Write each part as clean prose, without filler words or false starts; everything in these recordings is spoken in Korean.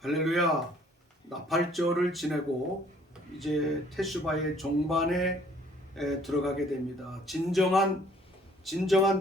할렐루야. 나팔절을 지내고 이제 테슈바의 종반에 들어가게 됩니다. 진정한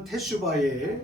테슈바의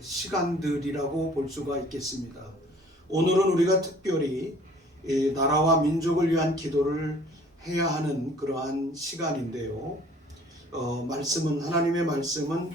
시간들이라고 볼 수가 있겠습니다. 오늘은 우리가 특별히 나라와 민족을 위한 기도를 해야 하는 그러한 시간인데요. 하나님의 말씀은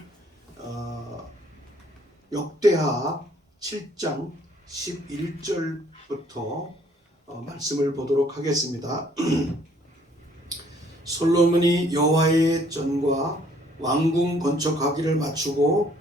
역대하 7장 11절부터 말씀을 보도록 하겠습니다. 솔로몬이 여호와의 전과 왕궁 건축하기를 마치고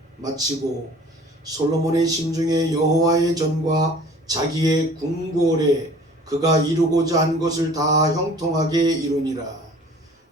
솔로몬의 심중에 여호와의 전과 자기의 궁궐에 그가 이루고자 한 것을 다 형통하게 이루니라.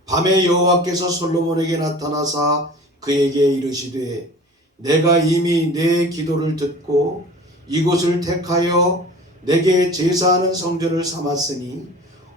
밤에 여호와께서 솔로몬에게 나타나사 그에게 이르시되 내가 이미 내 기도를 듣고 이곳을 택하여 내게 제사하는 성전을 삼았으니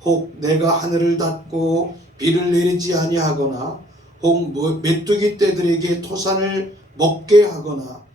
혹 내가 하늘을 닫고 비를 내리지 아니하거나 혹 메뚜기 떼들에게 토산을 먹게 하거나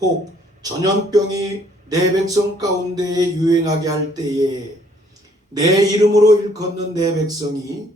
혹 전염병이 내 백성 가운데에 유행하게 할 때에 내 이름으로 일컫는 내 백성이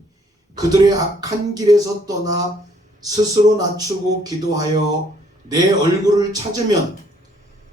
그들의 악한 길에서 떠나 스스로 낮추고 기도하여 내 얼굴을 찾으면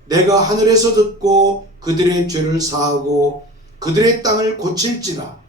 내가 하늘에서 듣고 그들의 죄를 사하고 그들의 땅을 고칠지라.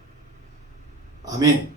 아멘.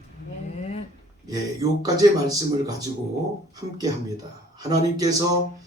예, 요까지의 말씀을 가지고 함께 합니다. 하나님께서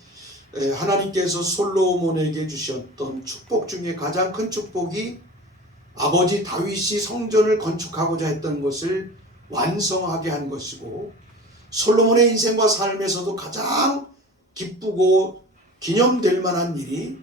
솔로몬에게 주셨던 축복 중에 가장 큰 축복이 아버지 다윗이 성전을 건축하고자 했던 것을 완성하게 한 것이고, 솔로몬의 인생과 삶에서도 가장 기쁘고 기념될 만한 일이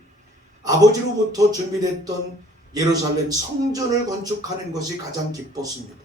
아버지로부터 준비됐던 예루살렘 성전을 건축하는 것이 가장 기뻤습니다.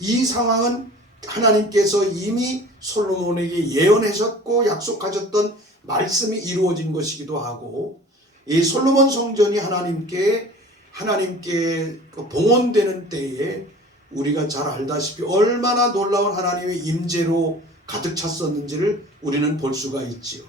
이 상황은 하나님께서 이미 솔로몬에게 예언하셨고 약속하셨던 말씀이 이루어진 것이기도 하고, 이 솔로몬 성전이 하나님께 봉헌되는 때에 우리가 잘 알다시피 얼마나 놀라운 하나님의 임재로 가득 찼었는지를 우리는 볼 수가 있지요.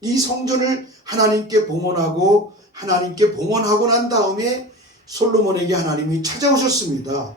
이 성전을 하나님께 봉헌하고 난 다음에 솔로몬에게 하나님이 찾아오셨습니다.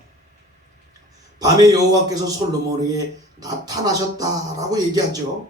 밤에 여호와께서 솔로몬에게 나타나셨다라고 얘기하죠.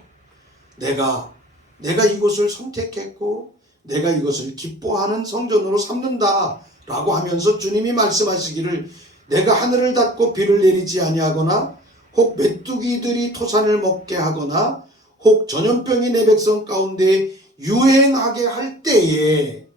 내가 이곳을 선택했고 내가 이것을 기뻐하는 성전으로 삼는다라고 하면서 주님이 말씀하시기를 내가 하늘을 닫고 비를 내리지 아니하거나 혹 메뚜기들이 토산을 먹게 하거나 혹 전염병이 내 백성 가운데 유행하게 할 때에,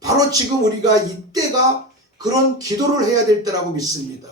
바로 지금 우리가 이때가 그런 기도를 해야 될 때라고 믿습니다.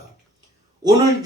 오늘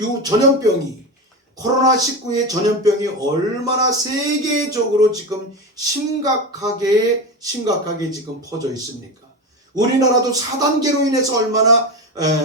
코로나19의 전염병이 얼마나 세계적으로 지금 심각하게 지금 퍼져 있습니까? 우리나라도 4단계로 인해서 얼마나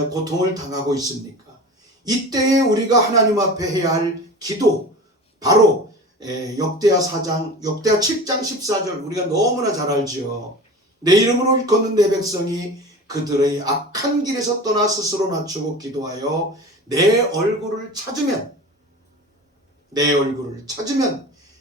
고통을 당하고 있습니까? 이때에 우리가 하나님 앞에 해야 할 기도, 바로 역대하 7장 14절 우리가 너무나 잘 알죠. 내 이름으로 일컫는 내 백성이 그들의 악한 길에서 떠나 스스로 낮추고 기도하여 내 얼굴을 찾으면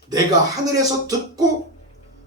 내가 하늘에서 듣고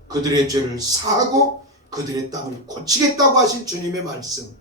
그들의 죄를 사하고 그들의 땅을 고치겠다고 하신 주님의 말씀,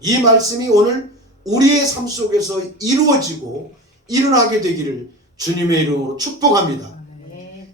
이 말씀이 오늘 우리의 삶 속에서 이루어지고 일어나게 되기를 주님의 이름으로 축복합니다.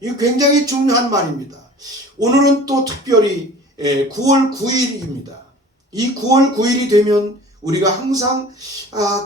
이거 굉장히 중요한 말입니다. 오늘은 또 특별히 9월 9일입니다. 이 9월 9일이 되면 우리가 항상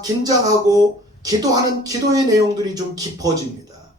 긴장하고 기도하는 기도의 내용들이 좀 깊어집니다.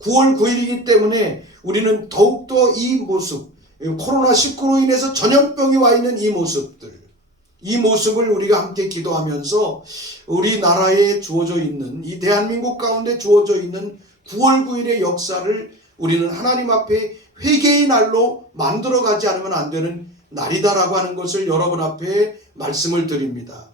9월 9일이기 때문에 우리는 더욱더 이 모습, 코로나19로 인해서 전염병이 와 있는 이 모습을 우리가 함께 기도하면서 우리나라에 주어져 있는, 이 대한민국 가운데 주어져 있는 9월 9일의 역사를 우리는 하나님 앞에 회개의 날로 만들어가지 않으면 안 되는 날이다라고 하는 것을 여러분 앞에 말씀을 드립니다.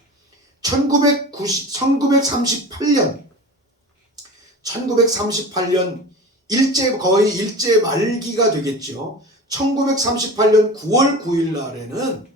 1938년 거의 일제 말기가 되겠죠. 1938년 9월 9일 날에는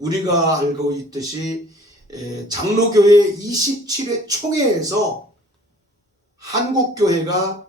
우리가 알고 있듯이 장로교회 27회 총회에서 한국교회가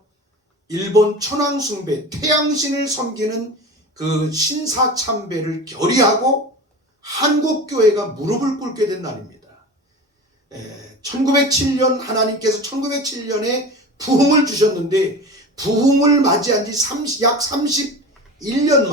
일본 천황숭배 태양신을 섬기는 그 신사참배를 결의하고 한국교회가 무릎을 꿇게 된 날입니다. 1907년 하나님께서 1907년에 부흥을 주셨는데 부흥을 맞이한 지 약 31년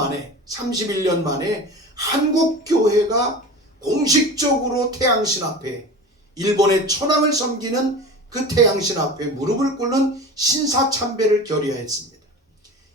만에 한국교회가 공식적으로 태양신 앞에 일본의 천황을 섬기는 그 태양신 앞에 무릎을 꿇는 신사참배를 결의하였습니다.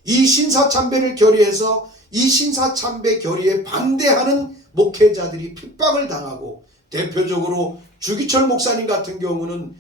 이 신사참배를 결의해서 이 신사참배 결의에 반대하는 목회자들이 핍박을 당하고 대표적으로 주기철 목사님 같은 경우는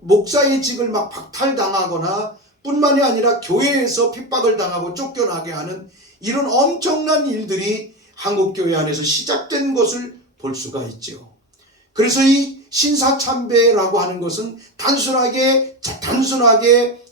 목사의 직을 막 박탈당하거나 뿐만이 아니라 교회에서 핍박을 당하고 쫓겨나게 하는 이런 엄청난 일들이 한국교회 안에서 시작된 것을 볼 수가 있죠. 그래서 이 신사참배라고 하는 것은 단순하게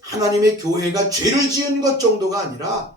하나님의 교회가 죄를 지은 것 정도가 아니라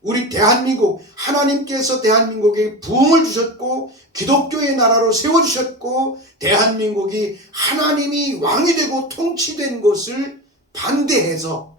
우리 대한민국, 하나님께서 대한민국에 부흥을 주셨고 기독교의 나라로 세워주셨고 대한민국이 하나님이 왕이 되고 통치된 것을 반대해서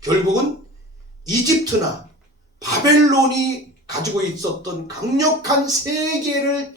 결국은 이집트나 바벨론이 가지고 있었던 강력한 세계를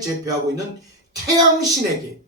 제패하고 있는 태양신에게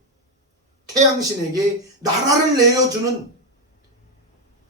나라를 내어주는,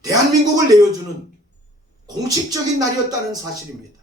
대한민국을 내어주는 공식적인 날이었다는 사실입니다.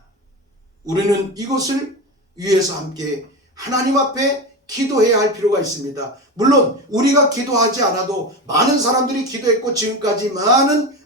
우리는 이것을 위해서 함께 하나님 앞에 기도해야 할 필요가 있습니다. 물론 우리가 기도하지 않아도 많은 사람들이 기도했고 지금까지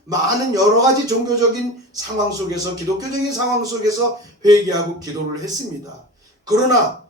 많은 여러 가지 종교적인 상황 속에서, 기독교적인 상황 속에서 회개하고 기도를 했습니다. 그러나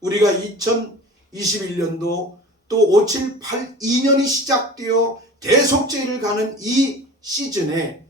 우리가 2021년도 또 5782년이 시작되어 대속죄를 가는 이 시즌에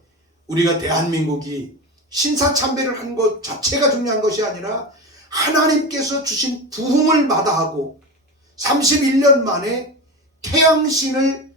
우리가 대한민국이 신사참배를 한 것 자체가 중요한 것이 아니라 하나님께서 주신 부흥을 마다하고 31년 만에 태양신을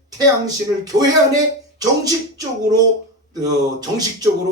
교회 안에 정식적으로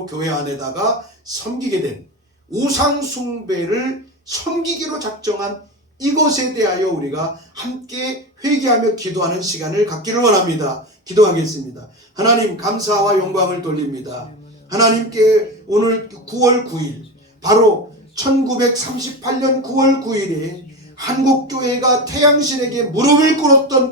교회 안에다가 섬기게 된, 우상 숭배를 섬기기로 작정한 이것에 대하여 우리가 함께 회개하며 기도하는 시간을 갖기를 원합니다. 기도하겠습니다. 하나님, 감사와 영광을 돌립니다. 하나님께 오늘 9월 9일 바로 1938년 9월 9일에 한국교회가 태양신에게 무릎을 꿇었던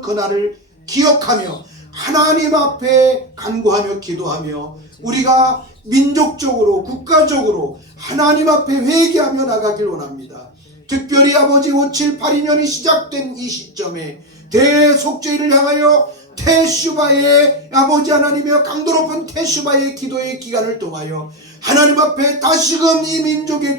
그날을 기억하며 하나님 앞에 간구하며 기도하며 우리가 민족적으로, 국가적으로 하나님 앞에 회개하며 나가길 원합니다. 특별히 아버지 5782년이 시작된 이 시점에 대속죄를 향하여 테슈바의 아버지 하나님이여 강도 높은 테슈바의 기도의 기간을 통하여 하나님 앞에 다시금 이 민족의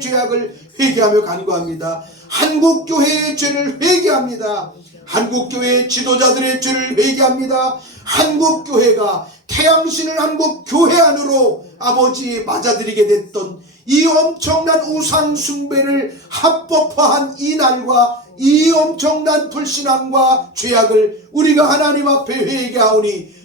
죄악을 회개하며 간구합니다. 한국교회의 죄를 회개합니다. 한국교회의 지도자들의 죄를 회개합니다. 한국교회가 태양신을 한국교회 안으로 아버지 맞아들이게 됐던 이 엄청난 우상 숭배를 합법화한 이 날과 이 엄청난 불신앙과 죄악을 우리가 하나님 앞에 회개하오니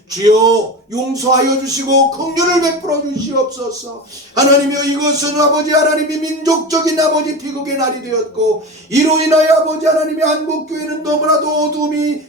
주여 용서하여 주시고 긍휼을 베풀어 주시옵소서. 하나님이여, 이것은 아버지 하나님이 민족적인 아버지 비극의 날이 되었고 이로 인하여 아버지 하나님의 한국교회는 너무나도 어두움이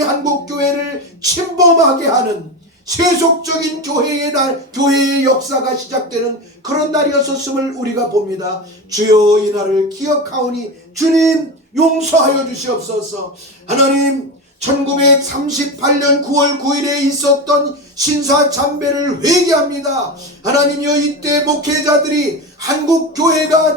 한국교회를 침범하게 하는 세속적인 교회의 날, 교회의 역사가 시작되는 그런 날이었었음을 우리가 봅니다. 주여, 이 날을 기억하오니 주님 용서하여 주시옵소서. 하나님, 1938년 9월 9일에 있었던 신사참배를 회개합니다. 하나님이여, 이때 목회자들이 한국교회가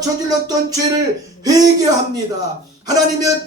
저질렀던 죄를 회개합니다. 하나님이여,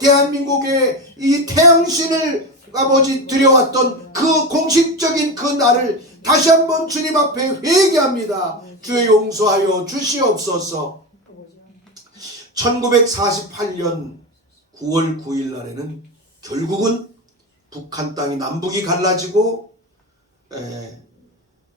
대한민국의 이 태양신을 아버지 드려왔던 그 공식적인 그 날을 다시 한번 주님 앞에 회개합니다. 주여 용서하여 주시옵소서. 1948년 9월 9일 날에는 결국은 북한 땅이 남북이 갈라지고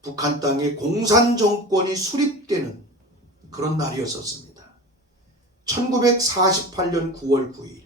북한 땅에 공산정권이 수립되는 그런 날이었었습니다. 1948년 9월 9일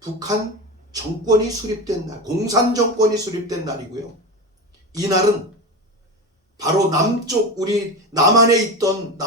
북한 정권이 수립된 날, 공산정권이 수립된 날이고요. 이 날은 바로 우리 남한에 있던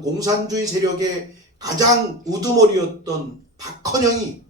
공산주의 세력의 가장 우두머리였던 박헌영이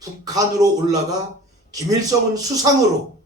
북한으로 올라가 김일성은 수상으로,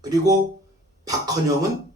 그리고 박헌영은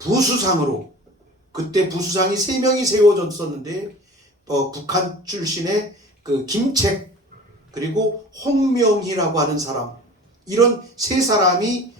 부수상으로 그때 부수상이 3명이 세워졌었는데 북한 출신의 그 김책 그리고 홍명희라고 하는 사람, 이런 3사람이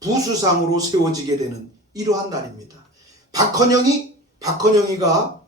부수상으로 세워지게 되는 이러한 날입니다. 박헌영이가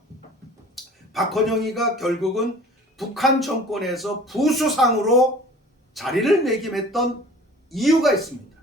결국은 북한 정권에서 부수상으로 자리를 매김했던 이유가 있습니다.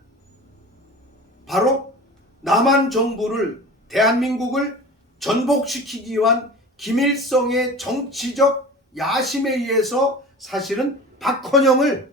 바로 남한 정부를, 대한민국을 전복시키기 위한 김일성의 정치적 야심에 의해서 사실은 박헌영을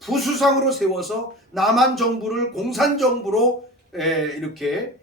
부수상으로 세워서 남한 정부를 공산정부로 이렇게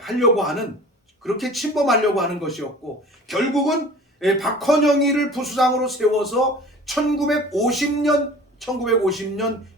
하려고 하는, 그렇게 침범하려고 하는 것이었고, 결국은 박헌영이를 부수상으로 세워서 1950년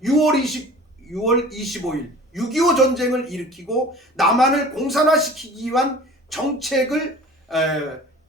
6월 25일 6.25 전쟁을 일으키고 남한을 공산화시키기 위한 정책을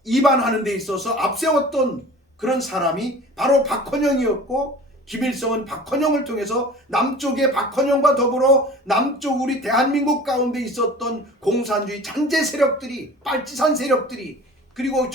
입안하는 데 있어서 앞세웠던 그런 사람이 바로 박헌영이었고, 김일성은 박헌영을 통해서 남쪽의 박헌영과 더불어 남쪽 우리 대한민국 가운데 있었던 공산주의 잔재 세력들이, 빨치산 세력들이, 그리고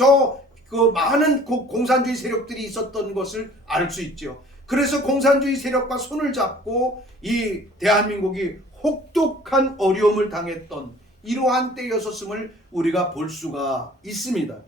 그 많은 공산주의 세력들이 있었던 것을 알 수 있죠. 그래서 공산주의 세력과 손을 잡고 이 대한민국이 혹독한 어려움을 당했던 이러한 때였었음을 우리가 볼 수가 있습니다.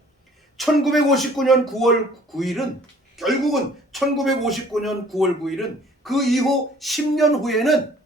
1959년 9월 9일은 결국은 1959년 9월 9일은 그 이후 10년 후에는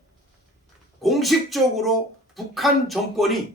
공식적으로 북한 정권이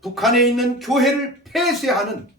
북한에 있는 교회를 폐쇄하는,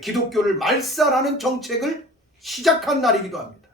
기독교를 말살하는 정책을 시작한 날이기도 합니다.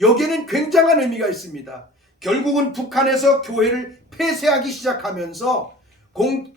여기에는 굉장한 의미가 있습니다. 결국은 북한에서 교회를 폐쇄하기 시작하면서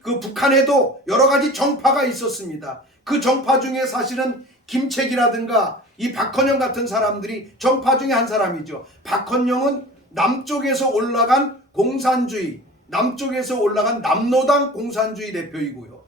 그 북한에도 여러 가지 정파가 있었습니다. 그 정파 중에 사실은 김책이라든가 이 박헌영 같은 사람들이 정파 중에 한 사람이죠. 박헌영은 남쪽에서 올라간 공산주의, 남쪽에서 올라간 남로당 공산주의 대표이고요.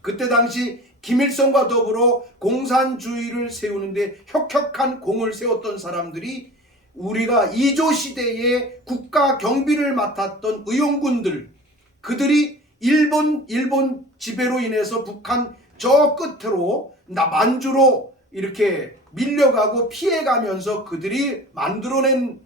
그때 당시 김일성과 더불어 공산주의를 세우는데 혁혁한 공을 세웠던 사람들이 우리가 2조 시대에 국가 경비를 맡았던 의용군들, 그들이 일본 지배로 인해서 북한 저 끝으로 만주로 이렇게 밀려가고 피해가면서 그들이 만들어낸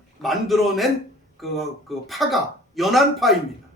그 파가 연안파입니다.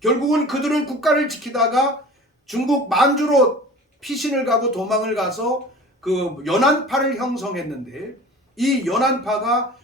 결국은 그들은 국가를 지키다가 중국 만주로 피신을 가고 도망을 가서 그 연안파를 형성했는데, 이 연안파가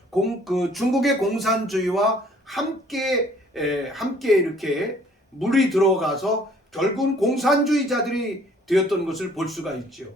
그 중국의 공산주의와 함께 이렇게 물이 들어가서 결국은 공산주의자들이 되었던 것을 볼 수가 있죠.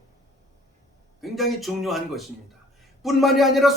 굉장히 중요한 것입니다. 뿐만이 아니라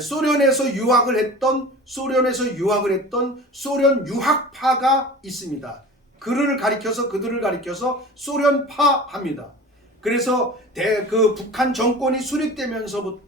소련에서 유학을 했던 소련 유학파가 있습니다. 그들을 가리켜서 소련파 합니다. 그래서 그 북한 정권이 수립되면서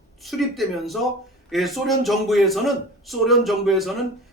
소련 정부에서는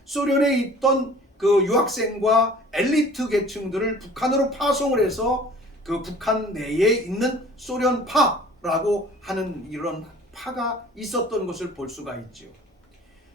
소련에 있던 그 유학생과 엘리트 계층들을 북한으로 파송을 해서 그 북한 내에 있는 소련파라고 하는 이런 파가 있었던 것을 볼 수가 있죠.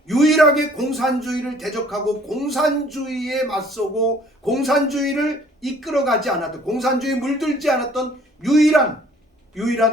유일하게 공산주의를 대적하고 공산주의에 맞서고 공산주의를 이끌어가지 않았던, 공산주의에 물들지 않았던 유일한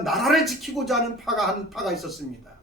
나라를 지키고자 하는 한 파가 있었습니다.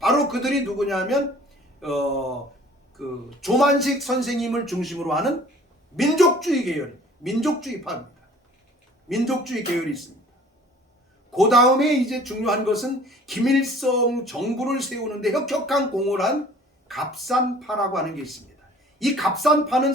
바로 그들이 누구냐면 그 조만식 선생님을 중심으로 하는 민족주의 파입니다. 민족주의 계열이 있습니다. 그 다음에 이제 중요한 것은 김일성 정부를 세우는데 혁혁한 공을 한 갑산파라고 하는 게 있습니다. 이 갑산파는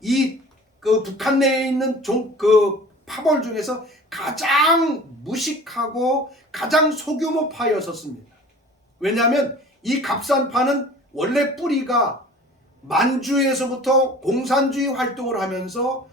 이 그 북한 내에 있는 그 파벌 중에서 가장 무식하고 가장 소규모 파였었습니다. 왜냐하면 이 갑산파는 원래 뿌리가 만주에서부터 공산주의 활동을 하면서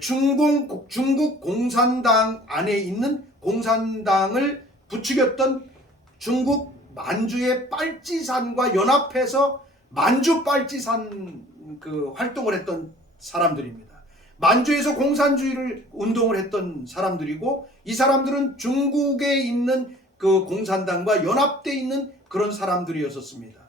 중국 공산당 안에 있는 공산당을 부추겼던 중국 만주의 빨치산과 연합해서 만주 빨치산 그 활동을 했던 사람들입니다. 만주에서 공산주의를 운동을 했던 사람들이고, 이 사람들은 중국에 있는 그 공산당과 연합되어 있는 그런 사람들이었습니다.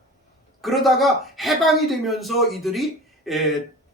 그러다가 해방이 되면서 이들이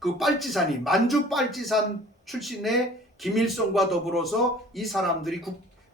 그 빨치산이 만주 빨치산 출신의 김일성과 더불어서 이 사람들이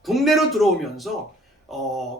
국내로 들어오면서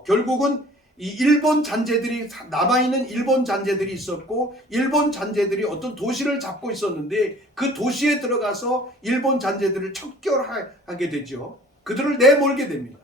결국은 이 일본 잔재들이 남아있는 일본 잔재들이 있었고 일본 잔재들이 어떤 도시를 잡고 있었는데 그 도시에 들어가서 일본 잔재들을 척결하게 되죠. 그들을 내몰게 됩니다.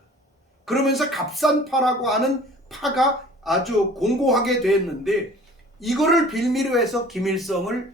그러면서 갑산파라고 하는 파가 아주 공고하게 됐는데 이거를 빌미로 해서 김일성을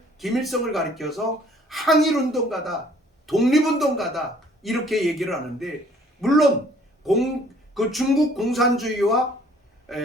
가리켜서 항일운동가다, 독립운동가다 이렇게 얘기를 하는데 물론 그 중국 공산주의와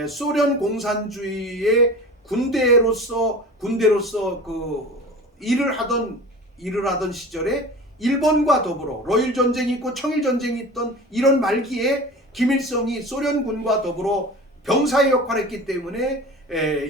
소련 공산주의의 군대로서 그 일을 하던 시절에 일본과 더불어 러일 전쟁이 있고 청일 전쟁이 있던 이런 말기에 김일성이 소련군과 더불어 병사의 역할을 했기 때문에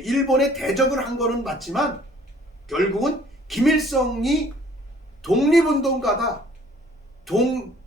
일본에 대적을 한 거는 맞지만 결국은 김일성이 독립운동가다,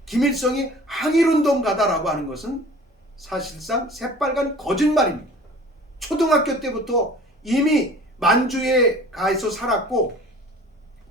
김일성이 항일운동가다라고 하는 것은 사실상 새빨간 거짓말입니다. 초등학교 때부터 이미 만주에 가서 살았고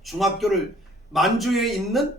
중학교를 만주에 있는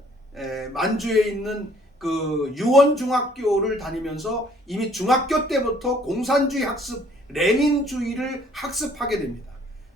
그 유원중학교를 다니면서 이미 중학교 때부터 공산주의 학습, 레닌주의를 학습하게 됩니다.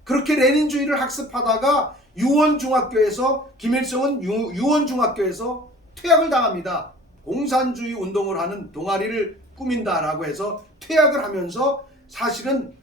그렇게 레닌주의를 학습하다가 유원중학교에서 김일성은 유원중학교에서 퇴학을 당합니다. 공산주의 운동을 하는 동아리를 꾸민다라고 해서 퇴학을 하면서 사실은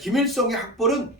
김일성의 학벌은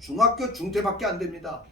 중학교 중퇴밖에 안 됩니다.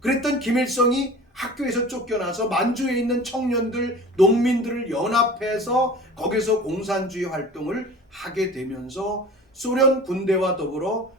그랬던 김일성이 학교에서 쫓겨나서 만주에 있는 청년들, 농민들을 연합해서 거기서 공산주의 활동을 하게 되면서 소련 군대와 더불어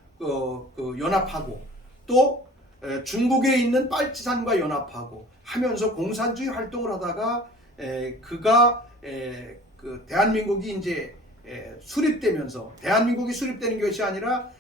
연합하고 또 중국에 있는 빨치산과 연합하고 하면서 공산주의 활동을 하다가 그가 그 대한민국이 이제 수립되면서 대한민국이 수립되는 것이 아니라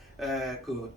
그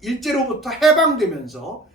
일제로부터 해방되면서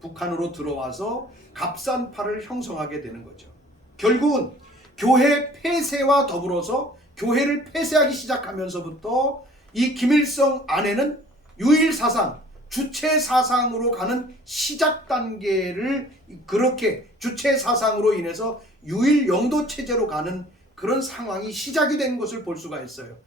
북한으로 들어와서 갑산파를 형성하게 되는 거죠. 결국은 교회 폐쇄와 더불어서 교회를 폐쇄하기 시작하면서부터 이 김일성 안에는 유일사상, 주체사상으로 가는 시작 단계를 그렇게 주체사상으로 인해서 유일영도체제로 가는 그런 상황이 시작이 된 것을 볼 수가 있어요.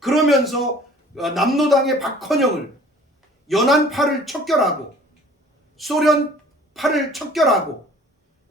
그러면서 남로당의 박헌영을 연안파를 척결하고 소련파를 척결하고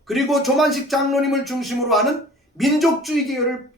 그리고 조만식 장로님을 중심으로 하는 민족주의 계열을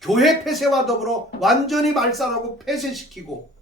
교회 폐쇄와 더불어 완전히 말살하고 폐쇄시키고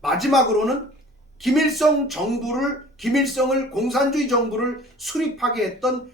마지막으로는 김일성을 공산주의 정부를 수립하게 했던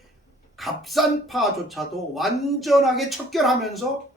갑산파조차도 완전하게 척결하면서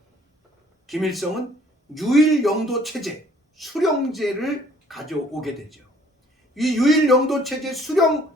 김일성은 유일영도 체제, 수령제를 가져오게 되죠. 이 유일영도 체제, 수령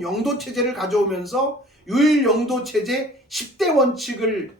영도 체제를 가져오면서 유일영도 체제 10대 원칙을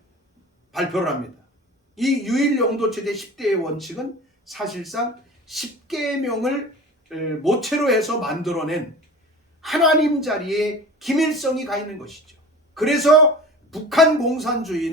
발표를 합니다. 이 유일영도 체제 10대의 원칙은 사실상 10계명을 모체로 해서 만들어낸 하나님 자리에 김일성이 가 있는 것이죠. 그래서 북한 공산주의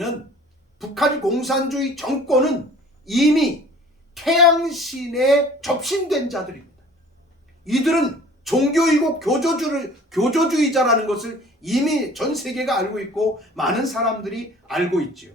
정권은 이미 태양신에 접신된 자들입니다. 이들은 종교이고 교조주의자라는 것을 이미 전 세계가 알고 있고 많은 사람들이 알고 있지요.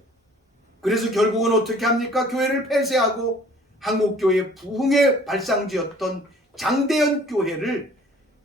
그래서 결국은 어떻게 합니까? 교회를 폐쇄하고 한국교회 부흥의 발상지였던 장대현 교회를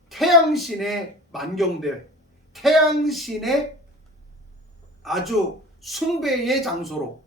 태양신의 만경대, 태양신의 아주 숭배의 장소로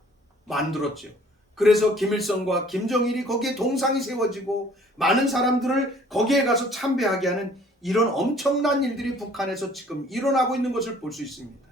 만들었죠. 그래서 김일성과 김정일이 거기에 동상이 세워지고 많은 사람들을 거기에 가서 참배하게 하는 이런 엄청난 일들이 북한에서 지금 일어나고 있는 것을 볼 수 있습니다.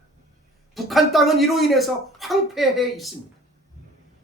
북한 땅은 이로 인해서 황폐해 있습니다.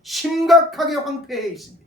심각하게 황폐해 있습니다.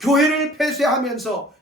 교회를 폐쇄하면서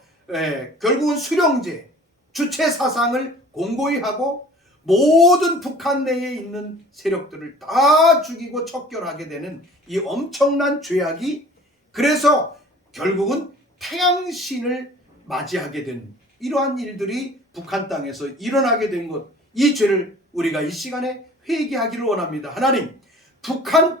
결국은 수령제, 주체 사상을 공고히 하고 모든 북한 내에 있는 세력들을 다 죽이고 척결하게 되는 이 엄청난 죄악이 그래서 결국은 태양신을 맞이하게 된 이러한 일들이 북한 땅에서 일어나게 된 것, 이 죄를 우리가 이 시간에 회개하기를 원합니다. 하나님, 북한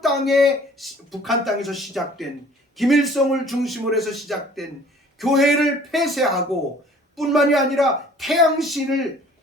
땅에서 시작된 김일성을 중심으로 해서 시작된 교회를 폐쇄하고 뿐만이 아니라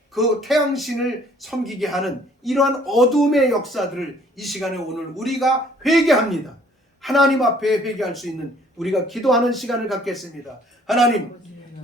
그 태양신을 섬기게 하는 이러한 어둠의 역사들을 이 시간에 오늘 우리가 회개합니다. 하나님 앞에 회개할 수 있는 우리가 기도하는 시간을 갖겠습니다. 하나님,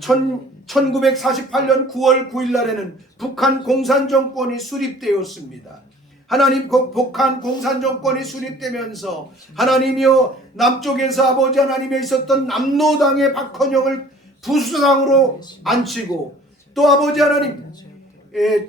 1948년 9월 9일 날에는 북한 공산정권이 수립되었습니다. 하나님, 북한 공산정권이 수립되면서 하나님이여 남쪽에서 아버지 하나님에 있었던 남로당의 박헌영을 부수당으로 앉히고 또 아버지 하나님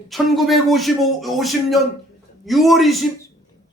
1950년 6월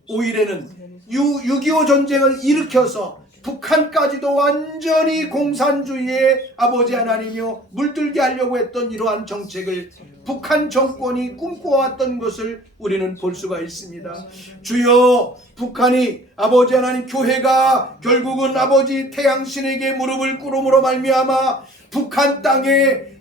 25일에는 6.25 전쟁을 일으켜서 북한까지도 완전히 공산주의의 아버지 하나님이여 물들게 하려고 했던 이러한 정책을 북한 정권이 꿈꿔왔던 것을 우리는 볼 수가 있습니다. 주여, 북한이 아버지 하나님 교회가 결국은 아버지 태양신에게 무릎을 꿇음으로 말미암아 북한 땅에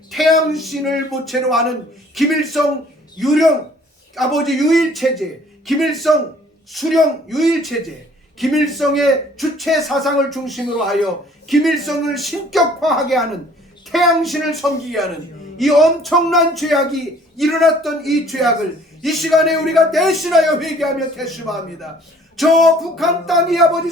태양신을 모체로 하는 김일성 유령 아버지 유일체제, 김일성 수령 유일체제, 김일성의 주체 사상을 중심으로 하여 김일성을 신격화하게 하는 태양신을 섬기게 하는 이 엄청난 죄악이 일어났던 이 죄악을 이 시간에 우리가 대신하여 회개하며 대수마합니다. 저 북한 땅이 아버지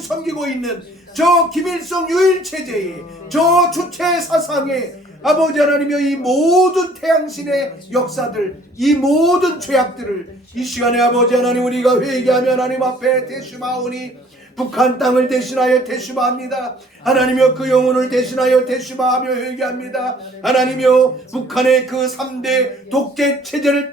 섬기고 있는 저 김일성 유일체제의 저 주체 사상의 아버지 하나님이여 이 모든 태양신의 역사들, 이 모든 죄악들을 이 시간에 아버지 하나님 우리가 회개하며 하나님 앞에 대수마오니 북한 땅을 대신하여 대수마합니다. 하나님이여 그 영혼을 대신하여 대수마하며 회개합니다. 하나님이여 북한의 그 3대 독재 체제를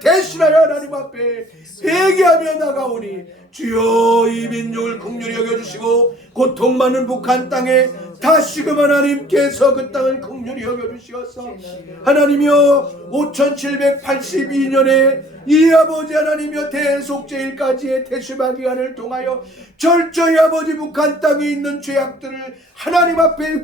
대신하여 하나님 앞에 회개하며 나가오니 주여 이 민족을 긍휼히 여겨주시고 고통받는 북한 땅에 다시금 하나님께서 그 땅을 긍휼히 여겨주시옵소서. 하나님이여 5782년에 이 아버지 하나님이여 대속제일까지의 대수마 기간을 통하여 철저히 아버지 북한 땅에 있는 죄악들을 하나님 앞에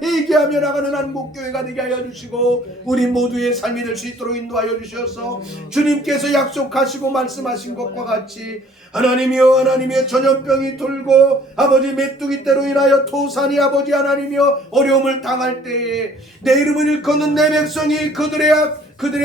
회개하며 나가는 한국교회가 되게 하여 주시고 우리 모두의 삶이 될 수 있도록 인도하여 주셔서 주님께서 약속하시고 말씀하신 것과 같이 하나님이여 전염병이 돌고 아버지 메뚜기 떼로 인하여 토산이 아버지 하나님이여 어려움을 당할 때에 내 이름을 일컫는 내 백성이 그들의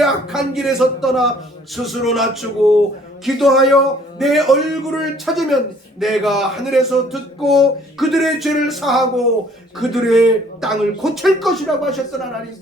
악한 길에서 떠나 스스로 낮추고 기도하여 내 얼굴을 찾으면 내가 하늘에서 듣고 그들의 죄를 사하고 그들의 땅을 고칠 것이라고 하셨던 하나님,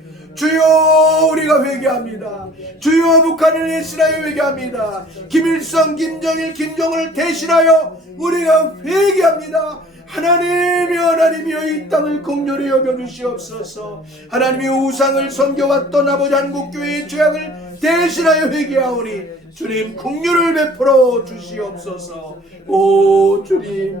주여 우리가 회개합니다. 주여 북한을 대신하여 회개합니다. 김일성, 김정일, 김정은을 대신하여 우리가 회개합니다. 하나님이여 이 땅을 긍휼히 여겨주시옵소서. 하나님이 우상을 섬겨왔던 아버지 한국교회의 죄악을 대신하여 회개하오니 주님 긍휼을 베풀어 주시옵소서. 오 주님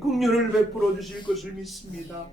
긍휼을 베풀어 주실 것을 믿습니다.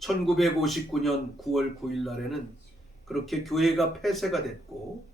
1959년 9월 9일 날에는 그렇게 교회가 폐쇄가 됐고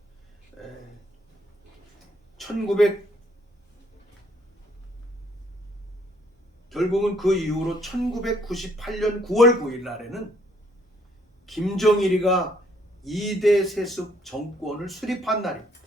결국은 그 이후로 1998년 9월 9일 날에는 김정일이가 2대 세습 정권을 수립한 날입니다.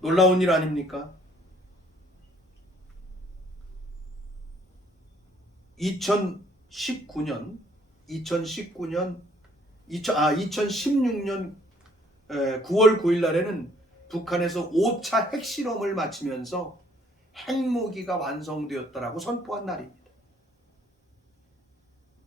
놀라운 일 아닙니까? 2016년 9월 9일 날에는 북한에서 5차 핵실험을 마치면서 핵무기가 완성되었다라고 선포한 날입니다.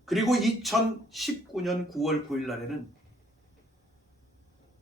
그리고 2019년 9월 9일 날에는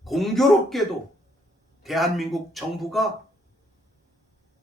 공교롭게도 대한민국 정부가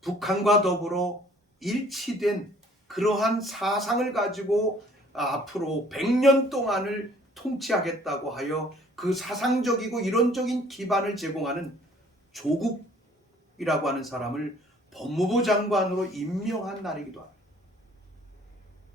북한과 더불어 일치된 그러한 사상을 가지고 앞으로 100년 동안을 통치하겠다고 하여 그 사상적이고 이론적인 기반을 제공하는 조국이라고 하는 사람을 법무부 장관으로 임명한 날이기도 합니다.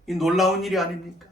이 놀라운 일이 아닙니까?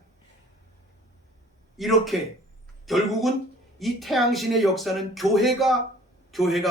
이렇게 결국은 이 태양신의 역사는 교회가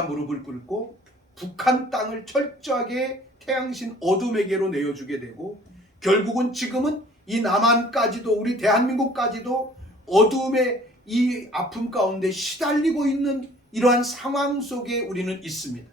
무릎을 꿇고 북한 땅을 철저하게 태양신 어둠에게로 내어주게 되고 결국은 지금은 이 남한까지도 우리 대한민국까지도 어둠의 이 아픔 가운데 시달리고 있는 이러한 상황 속에 우리는 있습니다.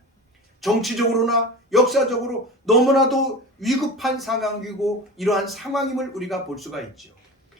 정치적으로나 역사적으로 너무나도 위급한 상황이고 이러한 상황임을 우리가 볼 수가 있죠.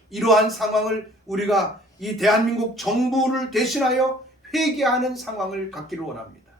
이러한 상황을 우리가 이 대한민국 정부를 대신하여 회개하는 상황을 갖기를 원합니다.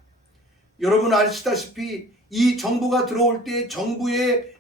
여러분 아시다시피 이 정부가 들어올 때 정부의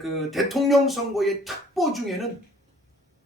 그 대통령 선거의 특보 중에는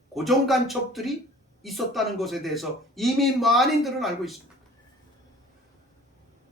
고정 간첩들이 있었다는 것에 대해서 이미 많이들은 알고 있습니다.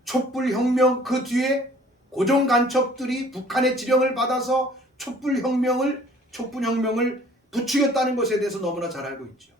촛불혁명 그 뒤에 고정 간첩들이 북한의 지령을 받아서 촛불혁명을 부추겼다는 것에 대해서 너무나 잘 알고 있죠.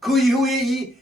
그 이후에 이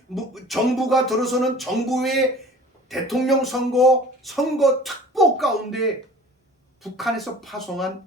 정부가 들어서는 정부의 대통령 선거 특보 가운데 북한에서 파송한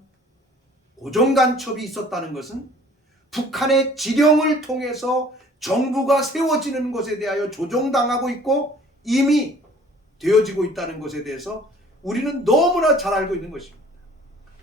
고정 간첩이 있었다는 것은 북한의 지령을 통해서 정부가 세워지는 것에 대하여 조종당하고 있고 이미 되어지고 있다는 것에 대해서 우리는 너무나 잘 알고 있는 것입니다.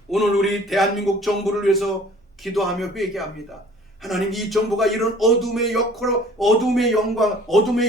오늘 우리 대한민국 정부를 위해서 기도하며 회개합니다. 하나님, 이 정부가 이런 어둠의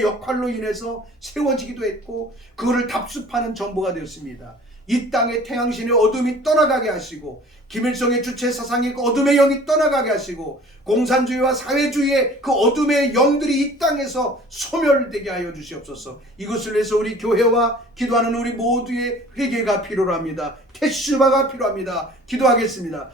역할로 인해서 세워지기도 했고 그거를 답습하는 정부가 되었습니다. 이 땅의 태양신의 어둠이 떠나가게 하시고 김일성의 주체 사상의 어둠의 영이 떠나가게 하시고 공산주의와 사회주의의 그 어둠의 영들이 이 땅에서 소멸되게 하여 주시옵소서. 이것을 위해서 우리 교회와 기도하는 우리 모두의 회개가 필요합니다. 테슈바가 필요합니다. 기도하겠습니다.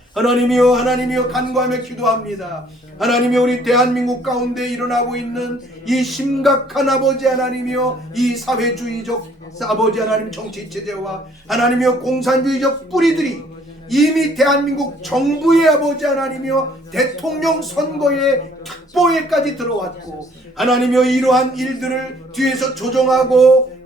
하나님이여 간구하며 기도합니다. 하나님이여, 우리 대한민국 가운데 일어나고 있는 이 심각한 아버지 하나님이여, 이 사회주의적 아버지 하나님 정치체제와 하나님이여 공산주의적 뿌리들이 이미 대한민국 정부의 아버지 하나님이여 대통령 선거의 특보에까지 들어왔고 하나님이여 이러한 일들을 뒤에서 조정하고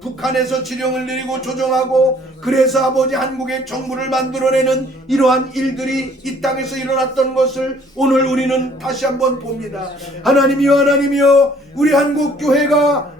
북한에서 지령을 내리고 조정하고 그래서 아버지 한국의 정부를 만들어내는 이러한 일들이 이 땅에서 일어났던 것을 오늘 우리는 다시 한번 봅니다. 하나님이여 우리 한국교회가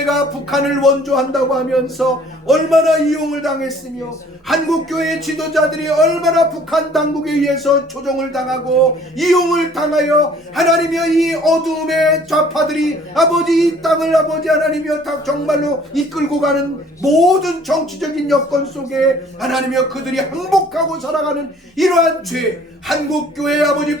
북한을 원조한다고 하면서 얼마나 이용을 당했으며 한국교회 지도자들이 얼마나 북한 당국에 의해서 조종을 당하고 이용을 당하여 하나님이여 이 어둠의 좌파들이 아버지 이 땅을 아버지 하나님이여 다 정말로 이끌고 가는 모든 정치적인 여건 속에 하나님이여 그들이 항복하고 살아가는 이러한 죄, 한국교회 아버지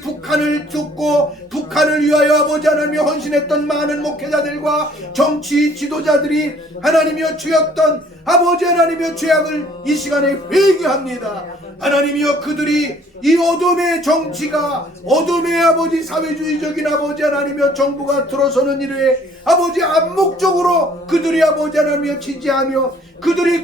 북한을 듣고 북한을 위하여 아버지 하나님이여 헌신했던 많은 목회자들과 정치 지도자들이 하나님이여 죄였던 아버지 하나님이여 죄악을 이 시간에 회개합니다. 하나님이여 그들이 이 어둠의 정치가 어둠의 아버지 사회주의적인 아버지 하나님이여 정부가 들어서는 일에 아버지 암묵적으로 그들이 아버지 하나님이여 지지하며 그들이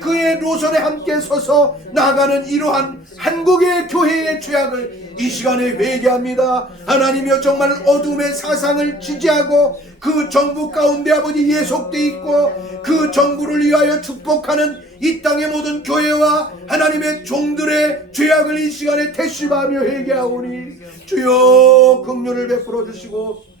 그의 노선에 함께 서서 나아가는 이러한 한국의 교회의 죄악을 이 시간에 회개합니다. 하나님이여 정말 어둠의 사상을 지지하고 그 정부 가운데 아버지 예속돼 있고 그 정부를 위하여 축복하는 이 땅의 모든 교회와 하나님의 종들의 죄악을 이 시간에 택시하며 회개하오니 주여 긍휼을 베풀어 주시고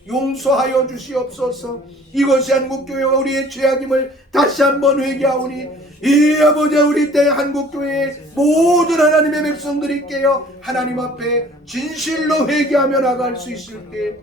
용서하여 주시옵소서. 이것이 한국교회와 우리의 죄악임을 다시 한번 회개하오니 이 아버지 우리 때 한국교회의 모든 하나님의 백성들이 깨어 하나님 앞에 진실로 회개하며 나갈 수 있을 때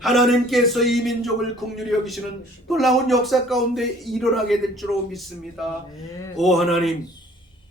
하나님께서 이 민족을 긍휼히 여기시는 놀라운 역사 가운데 일어나게 될 줄로 믿습니다. 오 하나님,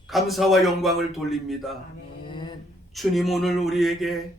감사와 영광을 돌립니다. 주님, 오늘 우리에게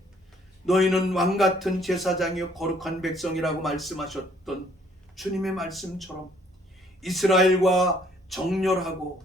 너희는 왕같은 제사장이요 거룩한 백성이라고 말씀하셨던 주님의 말씀처럼 이스라엘과 정렬하고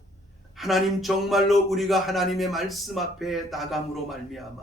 하나님 정말로 우리가 하나님의 말씀 앞에 나감으로 말미암아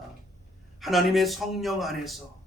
하나님의 성령 안에서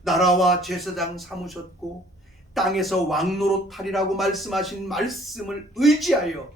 나라와 제사장 삼으셨고 땅에서 왕노릇하리라고 말씀하신 말씀을 의지하여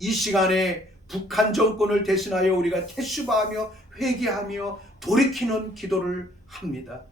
이 시간에 북한 정권을 대신하여 우리가 테슈바하며 회개하며 돌이키는 기도를 합니다.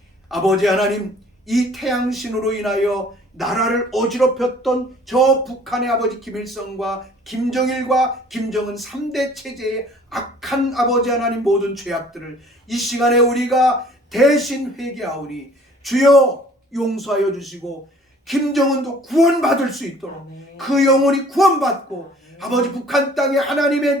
아버지 하나님, 이 태양신으로 인하여 나라를 어지럽혔던 저 북한의 아버지 김일성과 김정일과 김정은 3대 체제의 악한 아버지 하나님 모든 죄악들을 이 시간에 우리가 대신 회개하오니 주여 용서하여 주시고 김정은도 구원받을 수 있도록 그 영혼이 구원받고 아버지 북한 땅에 하나님의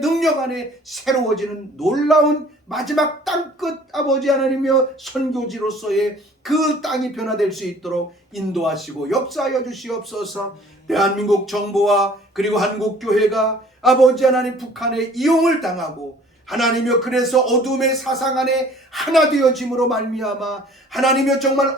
능력 안에 새로워지는 놀라운 마지막 땅끝 아버지 하나님이여 선교지로서의 그 땅이 변화될 수 있도록 인도하시고 역사하여 주시옵소서. 대한민국 정부와 그리고 한국교회가 아버지 하나님 북한에 이용을 당하고 하나님이여 그래서 어둠의 사상 안에 하나 되어짐으로 말미암아 하나님이여 정말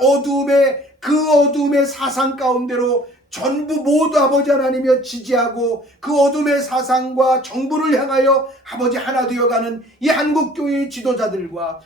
그 어둠의 사상 가운데로 전부 모두 아버지 하나님이여 지지하고 그 어둠의 사상과 정부를 향하여 아버지 하나 되어가는 이 한국교회의 지도자들과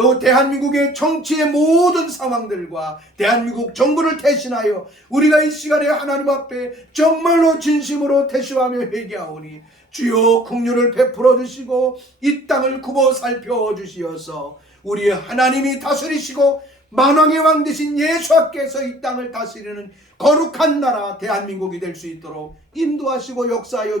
대한민국의 정치의 모든 상황들과 대한민국 정부를 대신하여 우리가 이 시간에 하나님 앞에 정말로 진심으로 대시하며 회개하오니 주여 긍휼을 베풀어 주시고 이 땅을 굽어 살펴 주시어서 우리의 하나님이 다스리시고 만왕의 왕 되신 예수께서 이 땅을 다스리는 거룩한 나라 대한민국이 될 수 있도록 인도하시고 역사하여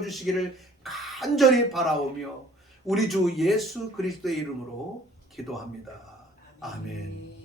주시기를 간절히 바라오며 우리 주 예수 그리스도의 이름으로 기도합니다. 아멘.